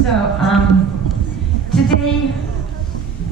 So, today,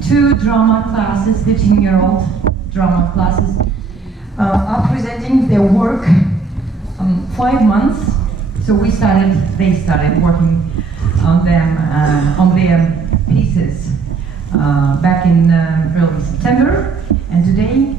two drama classes, 15-year-old drama classes, are presenting their work 5 months. So they started working on them, on their pieces back in early September, and today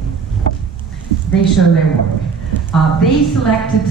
they show their work. They selected,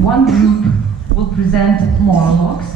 one group will present monologues.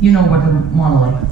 You know what a monologue?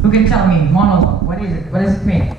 Who can tell me? Monologue, what is it? What does it mean?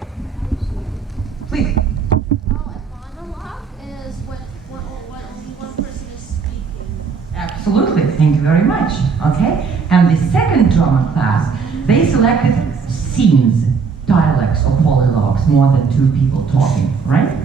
Please. Oh, a monologue is when only one person is speaking. Absolutely, thank you very much. Okay, and the second drama class, they selected scenes, dialects or polylogues, more than two people talking, right?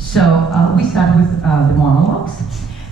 So we start with the monologues,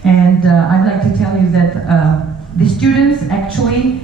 and I'd like to tell you that the students actually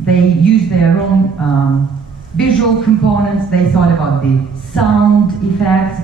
they use their own visual components, they thought about the sound effects.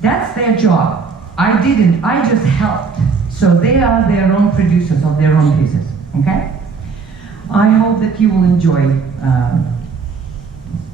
That's their job. I didn't, I just helped. So they are their own producers of their own pieces, okay? I hope that you will enjoy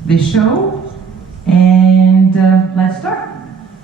the show, and let's start.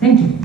Thank you.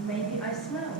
Maybe I smell.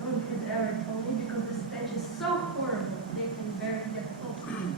No one could ever tell me because the stench is so horrible they can barely get close to me.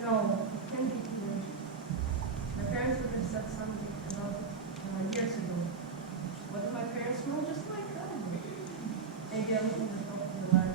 No, it can't be true. My parents would have said something about it years ago. What if my parents smell just like I do? Maybe I'm looking at myself in the light.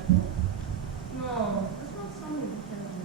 No, that's not something you can do.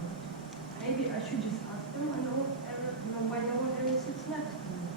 Maybe I should just ask them. I know why no one ever sits next to me.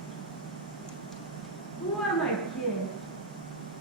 Who am I kidding?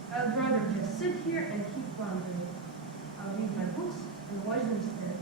I'd rather just sit here and keep wandering. I'll read my books and watch them instead.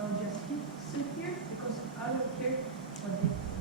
I'll just sit here because I don't care what they think.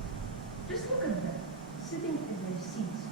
Just look at them, sitting in their seats,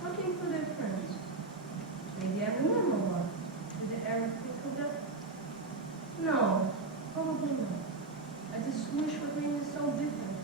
talking to their friends. Maybe I'm a normal one. Do they ever think of that? No, probably not. I just wish what being is so different.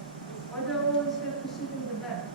Why do I always have to sit in the back?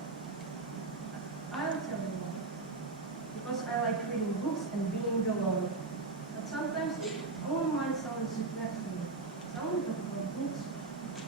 I'll tell you why. Because I like reading books and being alone. But sometimes I won't mind someone sit next to me. Someone talk about books,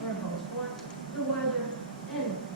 or about sports, the weather, anything.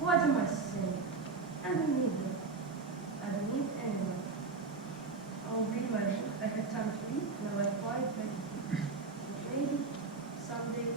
What am I saying? I don't need them. I don't need anyone. I'll read my book. I have time to read, and I like quiet places. Maybe someday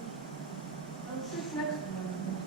I'll sit next to one of them.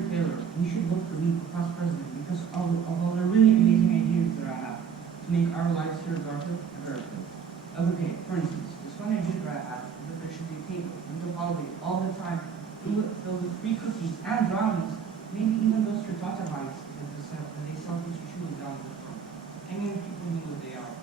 Terry Taylor, you should look to be class president because of all the really amazing ideas that I have to make our lives here at Garfield a better place. Okay, for instance, this one idea that I have is that there should be a table in the hallway all the time filled with free cookies and brownies, maybe even those frittata bites that they sell these chewing down the front. I mean, if people knew what they are.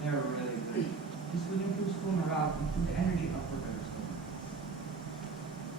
They're really good. This would improve school morale and put the energy up for better school.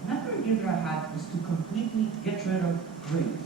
Another idea that I had was to completely get rid of grades,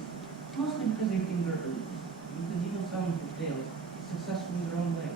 mostly because I think they're elite. Because even someone who fails is successful in their own way.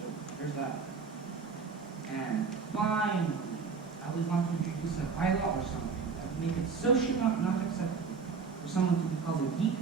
So there's that. And finally, I would want to introduce a bylaw or something that would make it socially not acceptable for someone to be called a geek,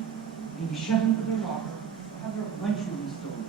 maybe shoved into their locker, or have their lunch money stolen,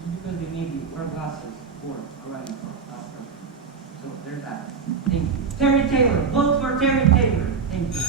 just because they maybe wear glasses or are running for class president. So there's that. Thank you. Terry Taylor. Vote for Terry Taylor. Thank you.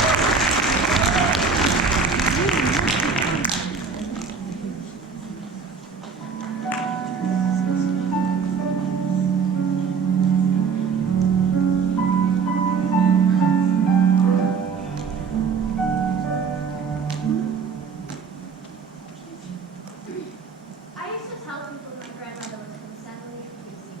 I used to tell people my grandmother was coincidentally producing.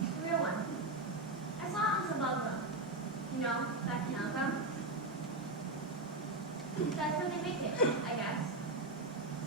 The real one. I saw it on some bubble gum. You know, that canal gum? That's where they make it, I guess.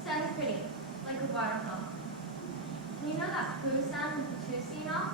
Sounds pretty, like a waterfall. And you know that poo sound with the two and all?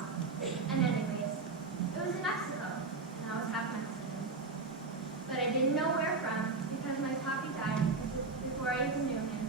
And anyways, it was in Mexico, and I was half Mexican. But I didn't know where from because my papi died before I even knew him,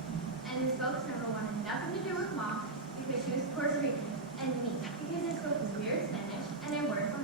and his folks never wanted nothing to do with Mom because she was Puerto Rican, and me because I spoke weird Spanish and I worked 100%.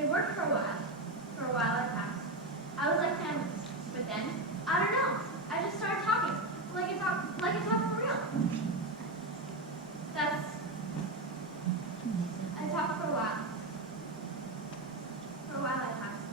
It worked for a while. For a while I passed. I was like families, but then I don't know. I just started talking like I talk for real. I talked for a while. For a while I passed.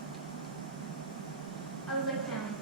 I was like family.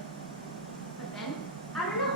But then, I don't know.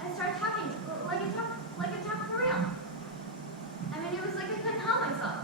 I started talking like I talk for real. I mean, it was like I couldn't help myself.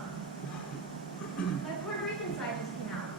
My Puerto Rican side just came out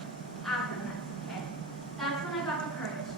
after the Mexican kid. That's when I got the courage.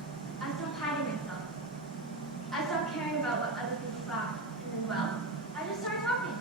I stopped hiding myself. I stopped caring about what other people thought. And then, well, I just started talking.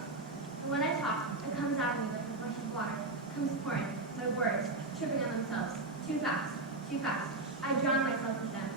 And when I talk, it comes out of me like a rush of water. It comes pouring. My words, tripping on themselves. Too fast. Too fast. I drown myself with them.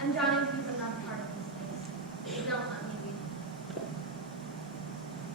I'm drowning because I'm not a part of this place. They don't let me be.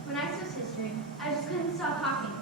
When I chose history, I just couldn't stop talking.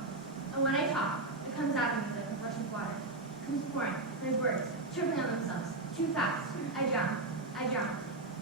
And when I talk, it comes out of me like a rush of water. It comes pouring. My words, tripping on themselves. Too fast. I drown. I drown.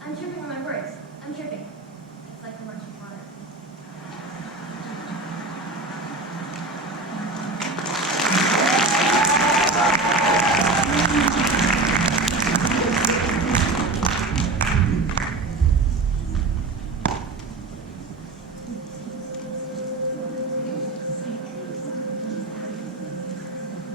I'm tripping on my words. I'm tripping. It's like a rush of water.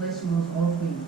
The place smells all clean.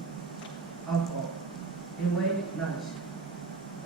Alcohol. In a way, nice.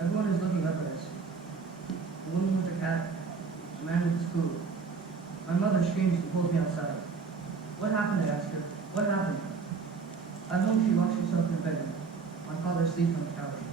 Everyone is looking up at us. A woman with her cat, a man with his food. My mother screams and pulls me outside. What happened? I ask her. What happened? At home, she locks herself in her bedroom. My father sleeps on the couch.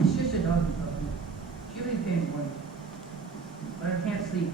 It's just a dog, he tells me. She really paid me money. But I can't sleep.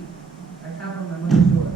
I tap on my mother's door,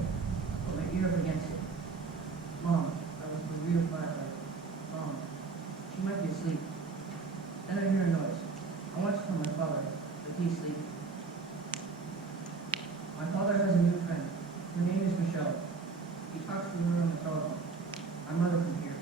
put my ear up against it. Mom, I was a real flashlight. Mom, she might be asleep. Then I hear a noise. I want to tell my father, but he's sleeping. My father has a new friend. Her name is Michelle. He talks to her on the telephone. My mother can hear.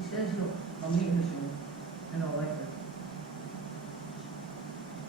He says I'll meet her soon, and I'll like her.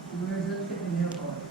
She wears lipstick and nail polish.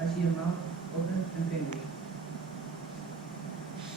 I see her mouth open and fingers.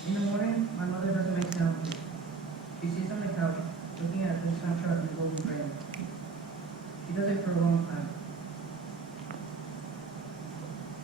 In the morning, my mother doesn't make sound for me. She sits on the couch, looking at the snapshot in the golden frame. She does it for a long time.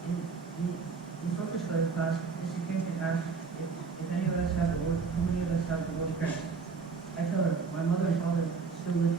In social studies class, Mr. Kingston asks if any of us have the word, how many of us have the word parents. I tell her, my mother and father still live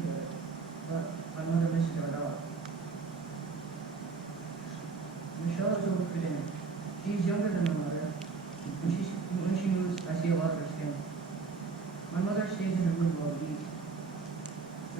My mother stays in her room while we eat.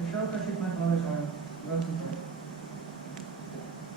Michelle touches my father's arm, rubs his head.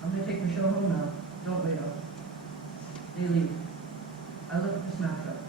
I'm gonna take Michelle home now. Don't wait up. They leave. I look at the snapshot.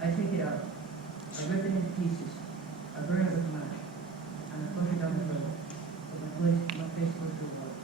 I take it out. I rip it into pieces. I burn it with a match. And I push it down the road. With my face close to the wall.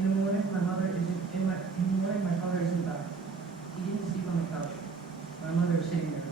In the morning, my father isn't back. He didn't sleep on the couch. My mother is sitting there,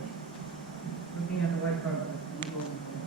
looking at the white carpet and the golden thing.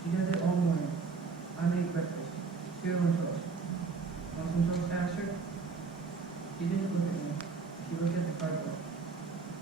She does it all morning. I make breakfast, cereal and toast. Want some toast, Asher? She didn't look at me. She looked at the cardboard.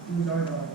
He was our dog.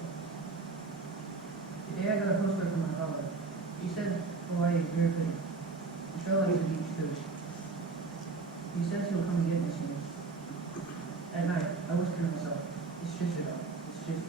Today I got a postcard from my father. He said Hawaii is very pretty. Michelle likes the beach too. He says he'll come and get me soon. At night, I whisper to myself, it's just a dog. It's just a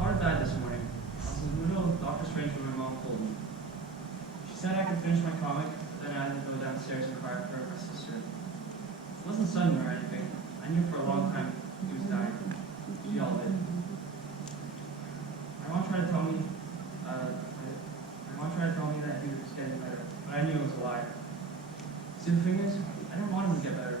See, the thing is, I didn't want him to get better.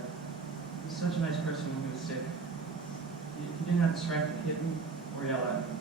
He was such a nice person when he was sick. He didn't have the strength to hit me or yell at me.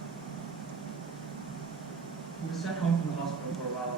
He was sent home from the hospital for a while,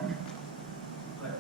but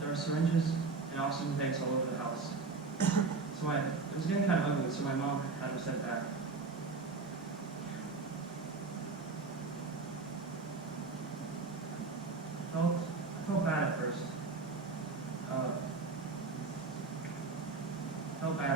there were syringes and oxygen tanks all over the house. So it was getting kind of ugly, so my mom had him sent back. I felt bad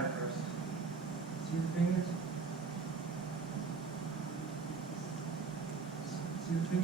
at first. See, the thing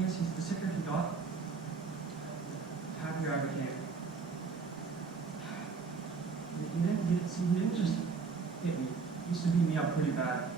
is, the sicker he got, the happier I became. He didn't just hit me. He used to beat me up pretty bad.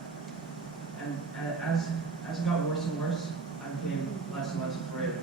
And as it got worse and worse, I became less and less afraid.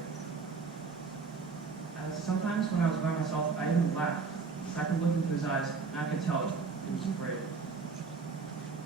Sometimes when I was by myself, I even laughed. I could look into his eyes, and I could tell he was afraid.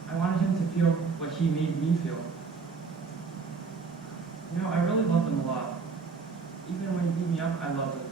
I wanted him to feel what he made me feel. You know, I really loved him a lot. Even when he beat me up, I loved him.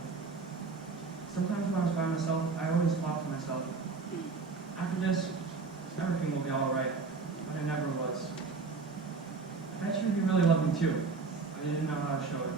Sometimes when I was by myself, I always thought to myself, after this, everything will be all right, but it never was. I bet you he really loved me too, but he didn't know how to show it.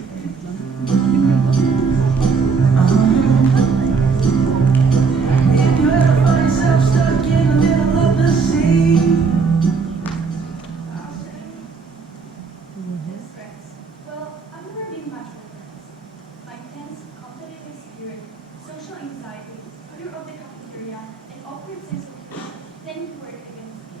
anxiety, odor of the cafeteria, and awkward sense of humor tend to work against me.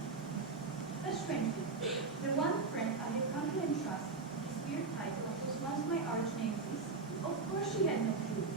But strangely, the one friend I had come to entrust this weird title was once my arch nemesis. Of course she had no clue.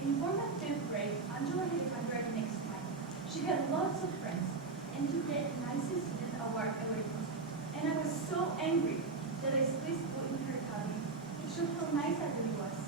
In fourth and fifth grade, Angela had a handwriting next to mine. She had lots of friends, and took the nicest student award away from me. And I was so angry that I squeezed food in her cabin to show how nice I really was.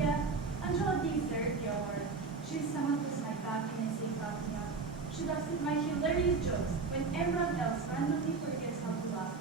Yeah, Angela deserved the award. She someone was my back and I say back me up. She laughs at my hilarious jokes when everyone else randomly forgets how to laugh.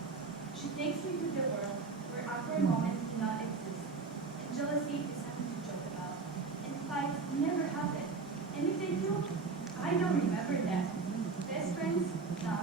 She takes me to the world where awkward moments do not exist. And jealousy is something to joke about. And fights never happen. And if they do, I don't remember them. Best friends? No.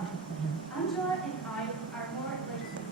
Angela and I are more like sisters.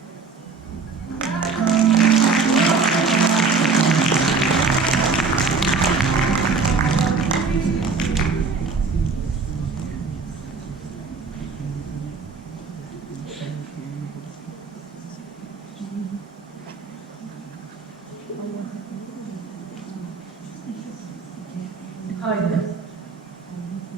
Hi there.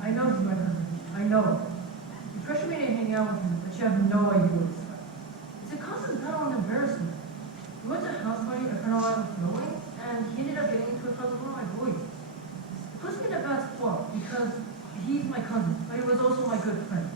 I know he's my cousin. I know it. You pressure me to hang out with him, but you have no idea what it's like. It's a constant battle and embarrassment. We went to a house party a friend of mine was throwing, and he ended up getting into a fight with one of my boys. It puts me in a bad spot because he's my cousin, but he was also my good friend.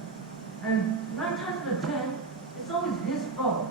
And 9 times out of 10, it's always his fault.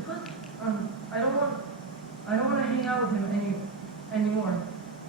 Because I don't want to hang out with him anymore.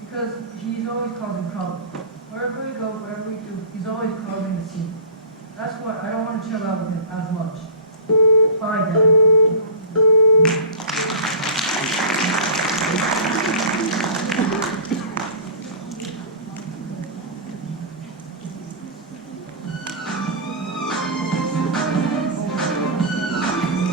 Because he's always causing problems. Wherever we go, whatever we do, he's always causing a scene. That's why I don't want to chill out with him as much. Bye, Dad.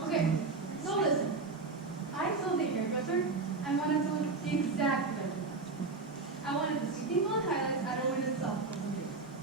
Okay, so listen. I told the hairdresser I wanted to look exactly like him. I wanted the sweeping blonde highlights. I don't want the soft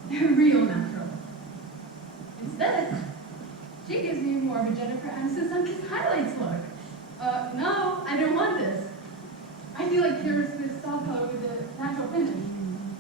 they're real natural. Instead, she gives me more of a Jennifer Aniston Sunkiss highlights look. No, I don't want this. I feel like Taylor Swift's soft color with the natural finish.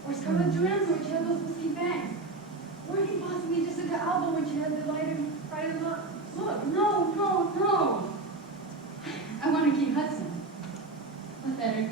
Or Scarlett Johansson when she had those whiskey bangs. Or even possibly just Jessica Alba when she had the lighter, brighter look. No, no, no. I want to keep Hudson. Pathetic.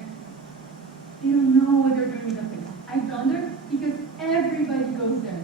They don't know what they're doing with the place. I've gone there because everybody goes there.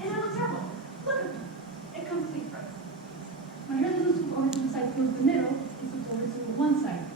And I look terrible. Look at me. A complete fright. My hair doesn't swoop over to the side close to the middle. It swoops over to one side.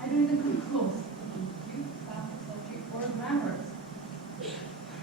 I don't even come close to cute, classic, sultry, or glamorous.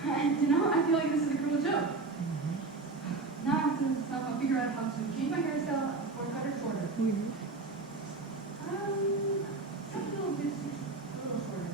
And I feel like this is a cruel joke. Now I have to somehow figure out how to change my hairstyle or cut it shorter. Something a little shorter.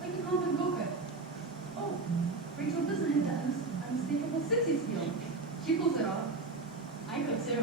Like a common go cut. Oh, Rachel doesn't have that unmistakable 60s feel. She pulls it off. I could too.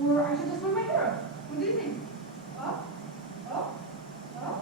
Or I should just wear my hair up. What do you think? Up? Up? Up?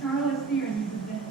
Charlotte Theron needs a bit.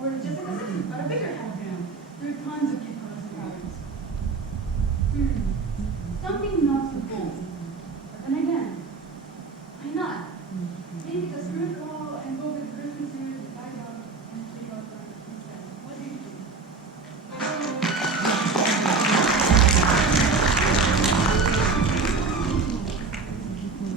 Or Jessica Simpson, but a bigger head down. There are tons of cute colors and patterns. Something not so bold. But then again, why not? Maybe the spirit girl and go with the Christmas series, back up, and take out instead. What do you think?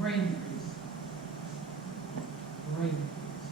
Brain freeze. Brain freeze.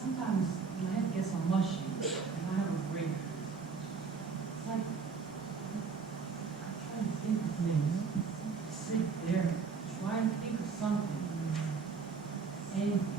Sometimes my head gets all mushy and I have a brain freeze. It's like I'm trying to think of things. Sit there, try and think of something. Anything.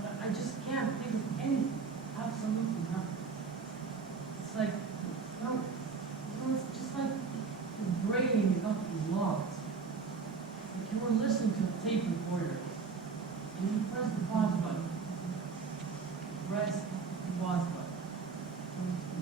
But I just can't think of anything. Absolutely nothing. It's like, it's just like the brain is not locked. listening to a tape recorder, and you press the pause button. Press the pause button.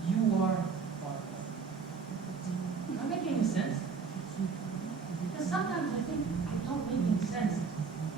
You are pause button. Am I making any sense? Because sometimes I think I don't make any sense,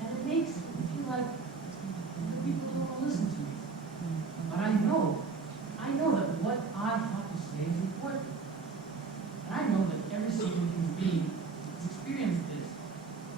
and it makes me feel like the people don't want to listen to me. But I know that what I have to say is important. And I know that every single human being has experienced this.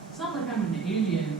It's not like I'm an alien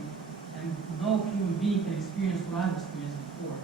and no human being can experience what I've experienced before.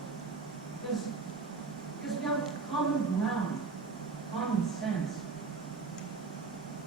Because we have common ground, common sense.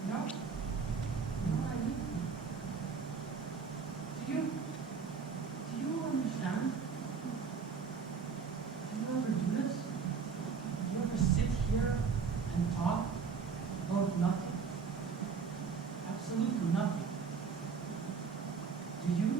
You know? You know what I mean? Do you understand? Do you ever do this? Do you ever sit here and talk about nothing? Absolutely nothing. Do you?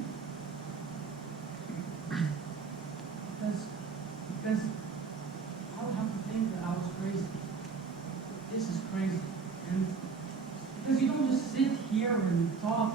Because I would have to think that I was crazy. This is crazy. And because you don't just sit here and talk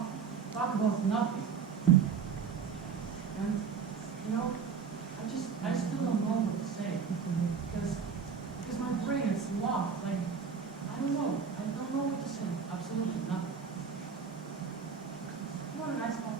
about nothing. And you know, I still don't know what to say. Because my brain is locked. Like I don't know what to say. Absolutely nothing. What a nice talk.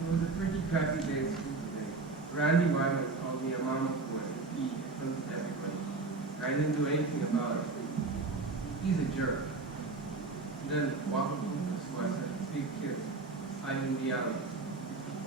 It was a pretty crappy day at school today. Randy Wyman called me a mama's boy and he in front of everybody. I didn't do anything about it. He's a jerk. And then walking home from school, I said, big kids, hiding in the alley.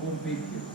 Old big kids,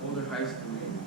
older high school maybe.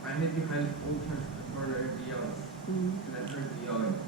I hid behind the old fence at the corner of the yelling, and I heard the yelling.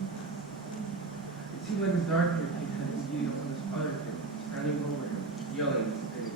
It seemed like this dark-haired kid had been beating up on this other kid, standing over him, yelling and spitting.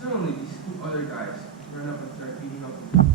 Suddenly, these two other guys ran up and started beating up on him.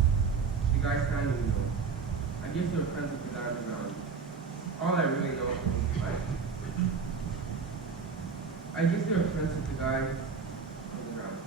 The guy standing in the middle. I guess they were friends with the guy on the ground. All I really know is the fight. I guess they were friends with the guy on the ground.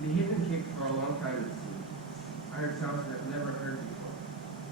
They hit and kicked for a long time, it seemed. I heard sounds that I've never heard before.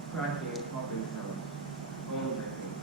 Cracking and popping sounds. Bones, I think.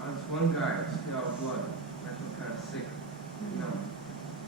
On this one guy, I spit out blood. I felt kind of sick and numb.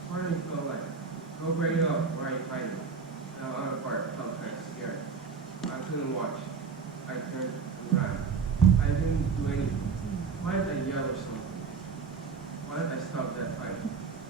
Part of me felt like, go break it up, why are you fighting? And the other part felt kind of scared. I couldn't watch. I turned and ran. I didn't do anything. Why did I yell or something? Why did I stop that fight?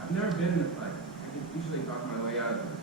I've never been in a fight. I can usually talk my way out of it.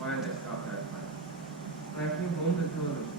Why did I stop that fight? When I came home to television,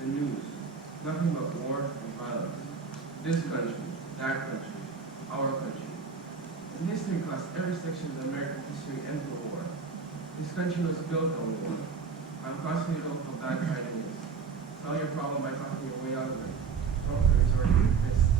the news, nothing but war and violence. This country, that country, our country. In history class, every section of American history ends the war. This country was built on war. I'm constantly told how bad fighting is. Solve your problem by talking your way out of it. Don't resort to your fist.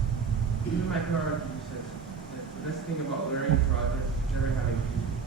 Even my karate teacher says that the best thing about learning karate is never having people.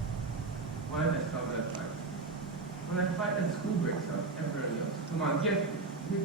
Why did I stop that fight? When I fight and school breaks out, everyone yells, come on, get me.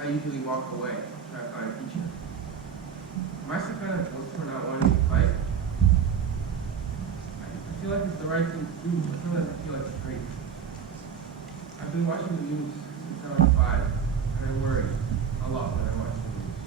I usually walk away, try to find a teacher. Am I some kind of guilt for not wanting to fight? I feel like it's the right thing to do, but sometimes I feel like it's crazy. I've been watching the news since I was 5, and I worry a lot when I watch the news.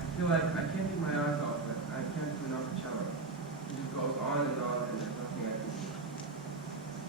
I feel like I can't take my eyes off it, and I can't turn off the channel. It just goes on, and there's nothing I can do.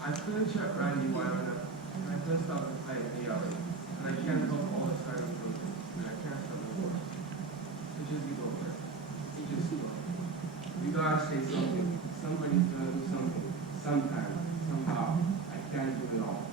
I couldn't shut Randy Wyman up, and I couldn't stop the fight in the alley, and I can't help all the silent children, and I can't stop the war. It just be over. It just go. You gotta say something. Somebody's gonna do something. Sometime. Somehow. I can't do it all.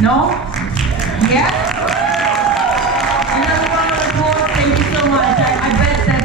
No? Yes? Another round of applause. Thank you so much. I bet that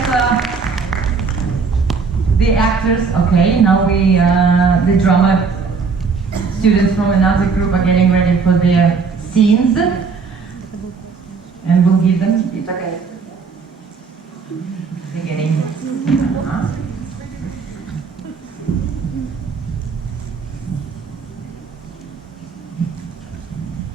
the actors, okay, now the drama students from another group are getting ready for their scenes. And we'll give them, it's okay. Beginning.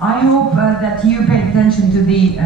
I hope that you paid attention to the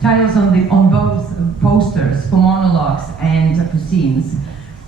titles on both posters for monologues and for scenes.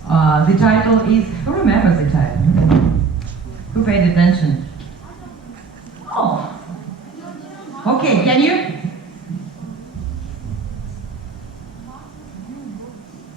The title is, who remembers the title? Who paid attention? Oh. Okay, can you?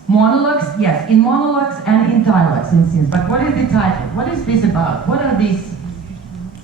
Monologues, yes, in monologues and in dialogues in scenes. But what is the title? What is this about? What are these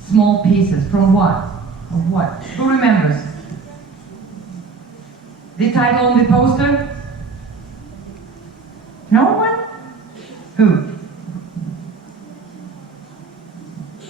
small pieces? From what? Of what? Who remembers? The title on the poster? No one? Who?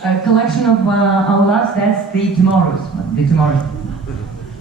A collection of our lives, that's the tomorrows. The tomorrows.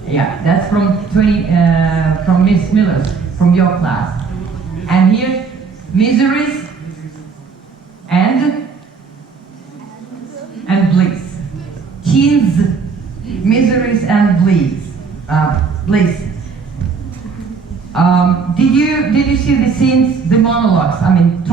Yeah, that's from Miss Miller's, from your class. And here, miseries and bliss. Teens, miseries and bliss. Bliss. Did you see the scenes, the monologues? I mean,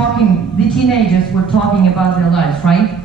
the teenagers were talking about their lives, right?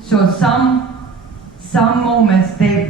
So some moments they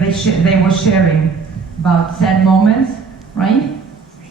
were sharing about sad moments, right?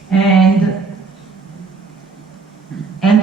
And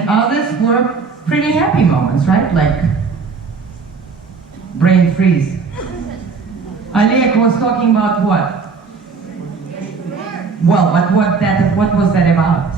others were pretty happy moments, right? Like brain freeze. Alek was talking about what? Well, but what was that about?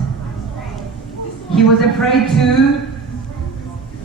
He was afraid to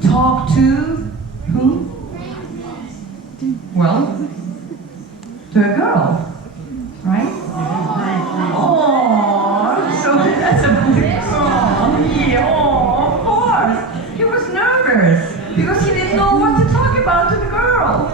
talk to who? Well, to a girl, right? Oh, so that's a big yeah, of course. He was nervous because he didn't know what to talk about to the girl.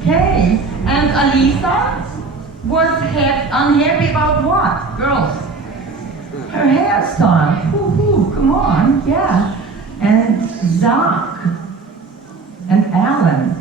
Okay, and Alisa was unhappy about what? Girls, her hairstyle. Come on, yeah. And Zach and Alan.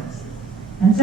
And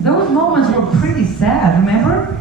those moments were pretty sad, remember?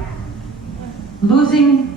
Losing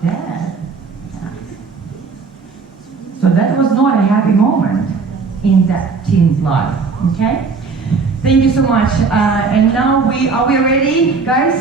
dad. Yeah. So that was not a happy moment in that teen's life, okay? Thank you so much. And now are we ready, guys?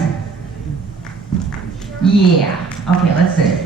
Yeah. Okay, let's do it.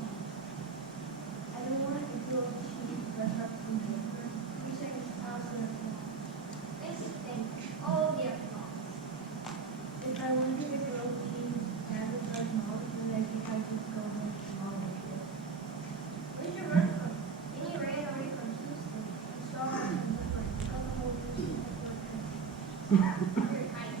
Very kind.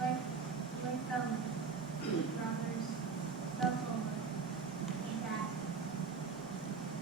Like, brothers, stuff over. Like that.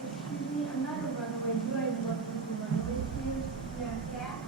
Excuse me, I'm not a runaway. Do I work with the runaways, please? Yeah. Yeah?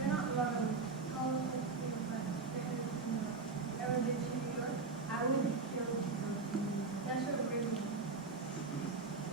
We're not runaways. Call us like you, but strangers to New York. Ever been to New York? I would kill to go to New York. That's what we're doing.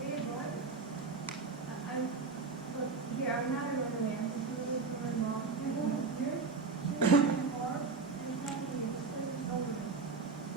Where are you going? Look, here, I'm not a runaway. I'm just living with my mom. I'm going here. She was in the car, and it's not here. This place is over.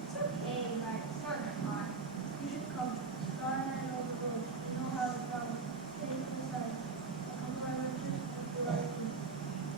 It's okay, but it's not that hard. You should come. Star and I know the road. We know how to travel. Stay inside. I'll come by lunches and feel like you.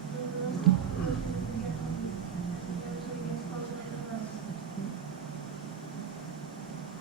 The rest of the way so we can get hungry. And the other so we get closer to the rest.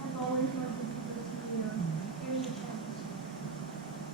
I've always wanted to go to New York. Here's a chance.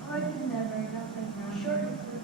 Oh, I did never. Not like that. Sure you could.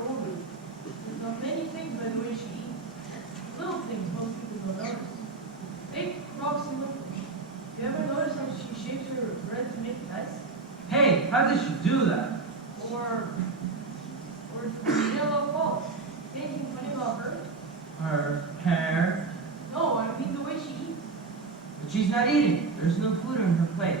not eating. There's no food on her plate.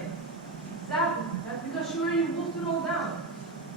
Exactly. That's because she already wolfed it all down.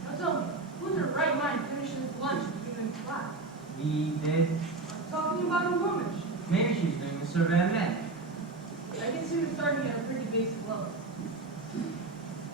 Now tell me, who in their right mind finishes lunch and gives them flat? We did. I'm talking about a woman. Maybe she's doing a survey of men. I can see you're starting at a pretty basic level.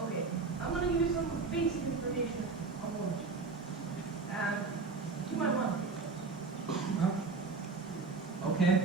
Okay, I'm gonna give you some basic information on women. And you might want to. Huh? Okay.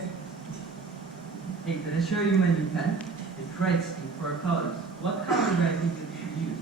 Hey, did I show you my new pen? It writes in 4 colors. What color do I think it should use?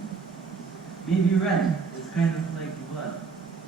Maybe red. It's kind of like blood.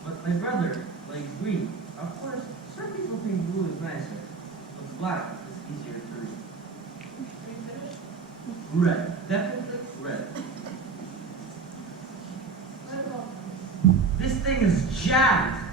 But my brother likes green. Of course, some people think blue is nicer, but black is easier to read. Are you finished? Red. Definitely red. Let it go. This thing is jammed.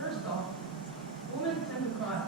First off, women tend to cry.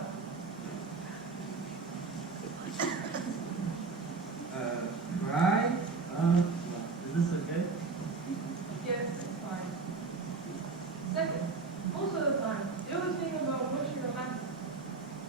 Right? Is this okay? Yes, it's fine. Second, most of the time, they always think about what you're romantic.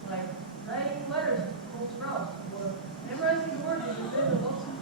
Like writing letters to close spouse, or memorizing the words of your favorite love song.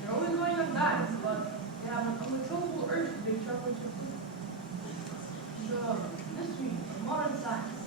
They're always going on diets, but they have an uncontrollable urge to bake chocolate chip cookies. The mystery of modern science.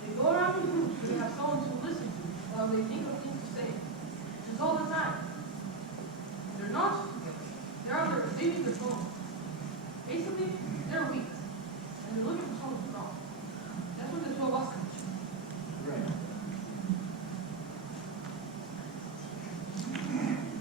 They go around in groups where they have someone to listen to while they think of things to say. Just all the time. They're not together. They're on their, they use their phone. Basically, they're weak. And they're looking for someone strong. That's what the two of us can do. Right.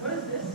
What is this?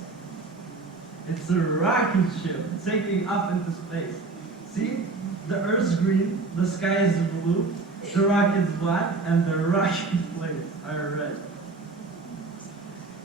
It's a rocket ship taking up into space. See? The Earth's green, the sky is blue, the rocket's black, and the rocket plates are red.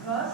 Gus?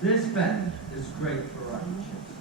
This pen is great for rocket ships.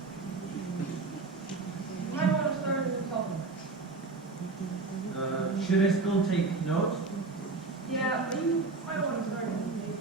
You might want to start a new topic. Should I still take notes? Yeah, but you might want to start a new page.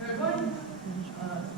We're going to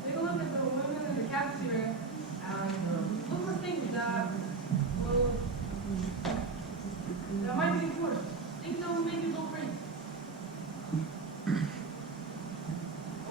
take a look at the women in the cafeteria and look for things that will that might be important. Things that will make you go crazy.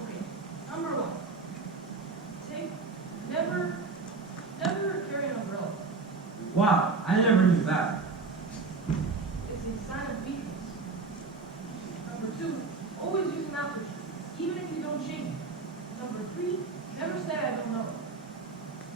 Okay, number 1. Never carry an umbrella. Wow, I never knew that. It's a sign of weakness. Number 2, always use an aftershave, even if you don't shave. Number 3, never say I don't know.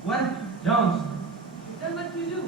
What? Don't. Pretend like you do.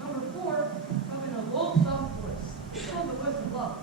Number 4, talk in a low, soft voice. It's called the voice of love.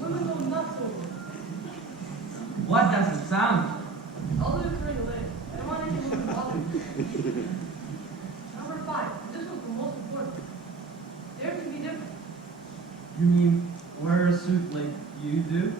Women go nuts over it. What does it sound? I'll do it for you later. I don't want anyone to bother you. Number 5, this was the most important. Dare to be different. You mean wear a suit like you do?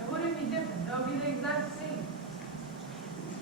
And would it be different? That would be the exact same.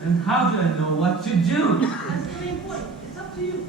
Then how do I know what to do? That's the main point. It's up to you.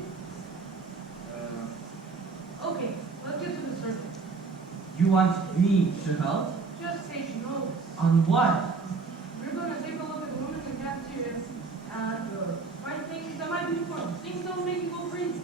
Okay, let's get to the survey. You want me to help? Just station notes. On what? We're going to take a look at the women in the cafeteria and find things that might be important. Things that will make you go crazy.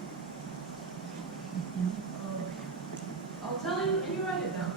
I'll tell you and you write it down.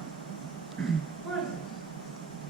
For instance,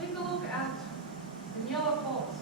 take a look at Daniela Falls.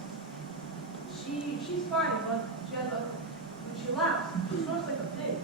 She's fine, but when she laughs, she snorts like a pig.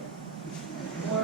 Or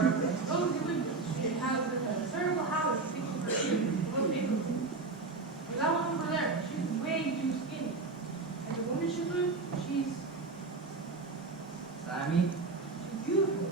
Rosie Williams, she has a terrible habit of thinking her teeth in one paper. Or that one over there, she's way too skinny. And the woman she's with, she's Sammy, beautiful.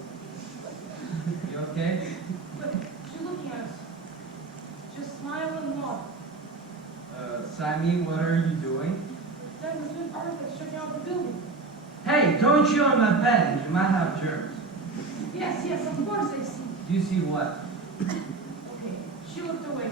you okay? But she's looking at us. Just smile and nod. Sammy, what are you doing? Then the twin architects checking out the building. Hey, don't chew on my pen. You might have germs. Yes, of course I see. Do you see what? Okay, she looked away.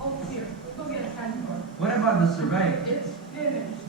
Oh, here, let's go get a candy bar. What about the survey? It's finished.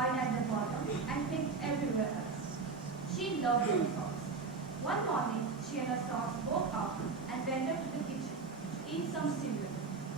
white at the bottom, and pink everywhere else. She loved her socks. One morning, she and her socks woke up and went up to the kitchen to eat some cereal.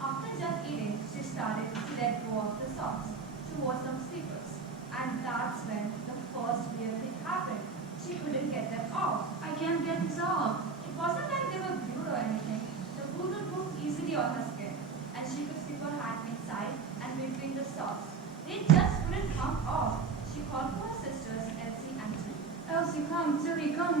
After just eating, she started to let go of the socks to wear some slippers. And that's when the first weird thing happened. She couldn't get them off. I can't get this off. It wasn't like they were glued or anything. The glue would move easily on her skin, and she could slip her hand inside and between the socks. They just wouldn't come off. She called for her sisters, Elsie and Tilly. Elsie, come. Tilly, come.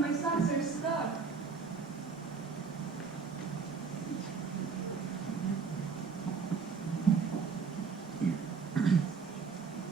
My socks are stuck.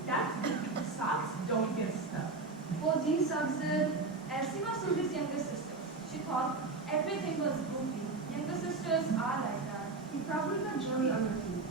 That's socks don't get stuck. Well, these socks did. Elsie was Susie's younger sister. She thought everything was goofy. Younger sisters are like that. You probably got jelly on your feet.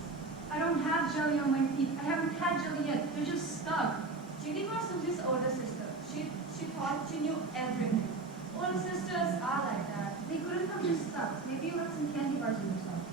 I don't have jelly on my feet. I haven't had jelly yet. They're just stuck. Ginny was Susie's older sister. She thought she knew everything. Older sisters are like that. They couldn't have just stuck. Maybe you left some candy bars in your socks.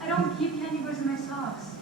I don't keep candy bars in my socks.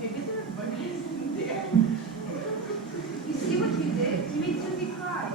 Maybe there are bunnies in there. You see what you did? You made Susie cry.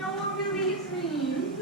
No one believes me.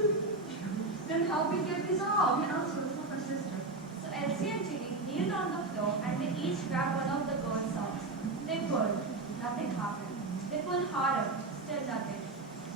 Then help me get these off. And Elsie was with her sister. So Elsie and Ginny kneeled on the floor and they each grabbed one of the girls' socks. They pulled. Nothing happened. They pulled harder. Still nothing.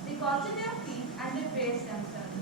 They got to their feet and they braced themselves.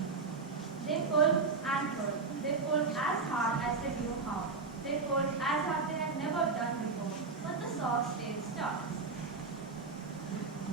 They pulled and pulled. They pulled as hard as they knew how. They pulled as hard they had never done before. But the socks stayed stuck.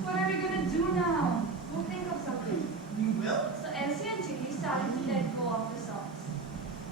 What are we gonna do now? We'll think of something. You will? So Elsie and Ginny started to let go of the socks.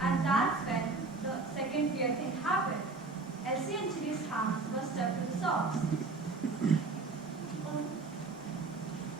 And that's when the second weird thing happened. Elsie and Ginny's hands were stuck to the socks.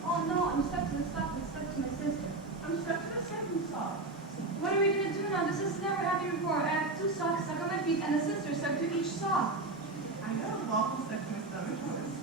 Oh no, I'm stuck to the sock that's stuck to my sister. I'm stuck to the second sock. What are we gonna do now? This has never happened before. I have two socks stuck on my feet and a sister stuck to each sock. I got a waffle stuck to my stomach once.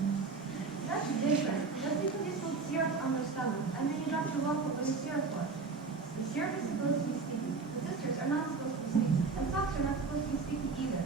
That's different. Just because you spilled syrup on your stomach, and then you dropped your waffle where the syrup was. The syrup is supposed to be sticky. The sisters are not supposed to be sticky. And socks are not supposed to be sticky either.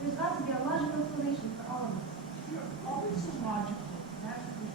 There's got to be a logical explanation for all of this. You're always so logical. That's good.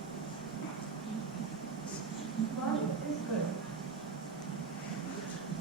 Logic is good.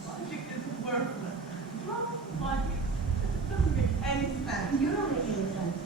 Logic is worthless. What's logic? It doesn't make any sense. You don't make any sense.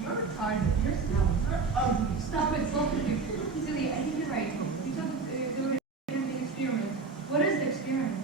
You're retarded. You're smelly. You're ugly. Stop it, both of you. Silly, I think you're right. You took they were doing the experiment. What is the experiment?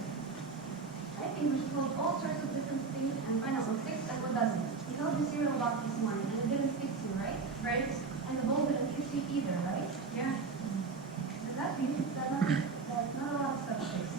I think we should hold all sorts of different things and find out what sticks and what doesn't. You held the cereal box this morning and it didn't stick to you, right? Right. And the bowl didn't stick to you either, right? Yeah. Does that mean that not a lot of stuff sticks?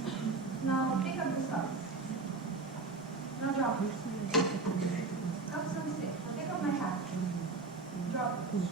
Now pick up the stuff. Now drop it. Cup some stick. Now pick up my hat. Drop it.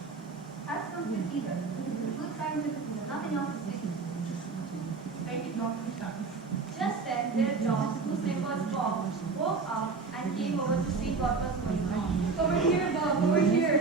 Hats don't fit either. It looks scientifically that nothing else is sticking. Thank you, Dr. Sutton. Just then, little John, whose name was Bob, woke up and came over to see what was going on. Over here, Bob. Over here.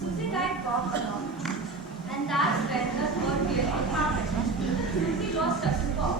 Susie tied Bob along, and that's when the third weird thing happened. Susie got stuck to Bob.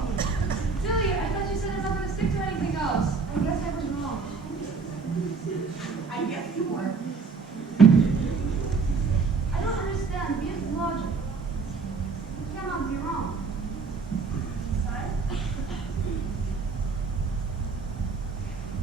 Julia, I thought you said it's not going to stick to anything else. I guess I was wrong. I guess you were. I don't understand. Be as logical. You cannot be wrong. Science?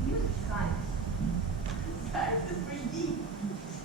Use science. Science is very deep.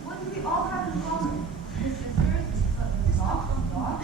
What do we all have in common? The sisters, the socks, the dog.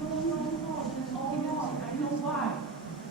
No, that's all wrong. I know why.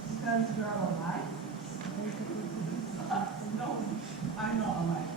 Because you're all alive. No, I'm not alive.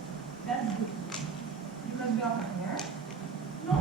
That's good. Because we all have hair. No.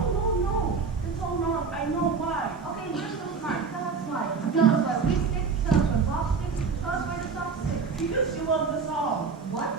That's all wrong. I know why. Okay, you're so smart. Tell us why. Tell us why we stick. Tell us why Bob sticks. Tell us why the socks stick. Because she loves us all. What?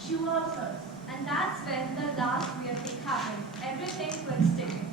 She loves us. And that's when the last weird thing happened. Everything quit sticking.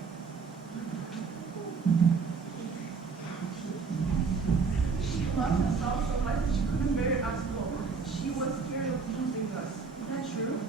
She loved us all so much that she couldn't bear us go. She was scared of losing us. Is that true?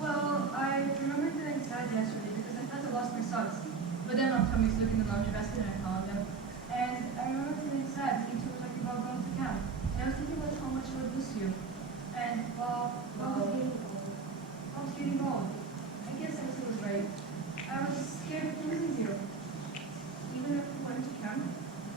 Well, I remember feeling sad yesterday Well, I was getting old. I guess Elsie was right. I was scared of losing you. Even if we went to camp, we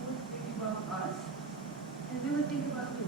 would think about us, and we would think about you.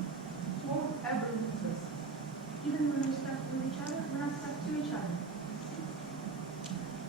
You won't ever lose us. Even when we're stuck with each other, we're not stuck to each other.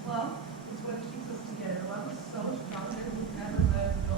Love is what keeps us together. Love is so strong that it will never let us go.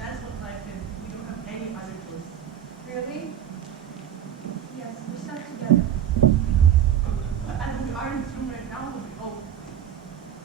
That's what life is. We don't have any other choice. Really? Yes, we're stuck together. But as we are in this room right now, we'll be old.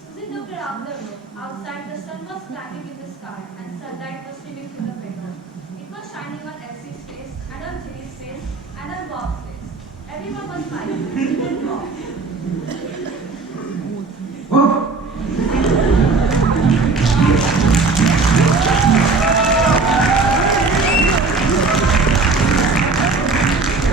Susie looked around the room. Outside, the sun was climbing in the sky, and sunlight was streaming through the window. It was shining on Elsie's face, and on Ginny's face, and on Bob's face. Everyone was smiling, even Bob.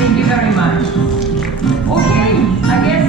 Thank you very much. Okay, I guess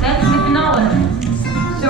that's the finale. So,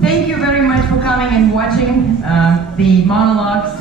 thank you very much for coming and watching the monologues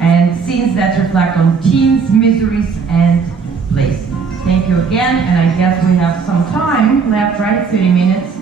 and scenes that reflect on teens, miseries, and place. Thank you again, and I guess we have some time left, right? 30 minutes.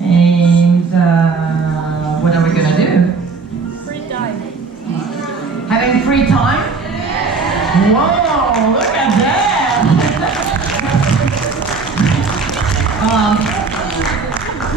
And what are we gonna do? Free time. Having free time? Whoa, look at that!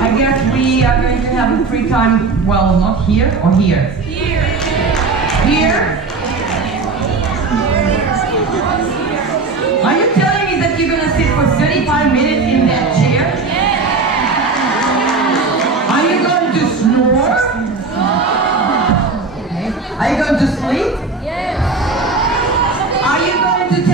I guess we are going to have a free time, well, not here or here? Here! Here? Are you telling me that you're going to sit for 35 minutes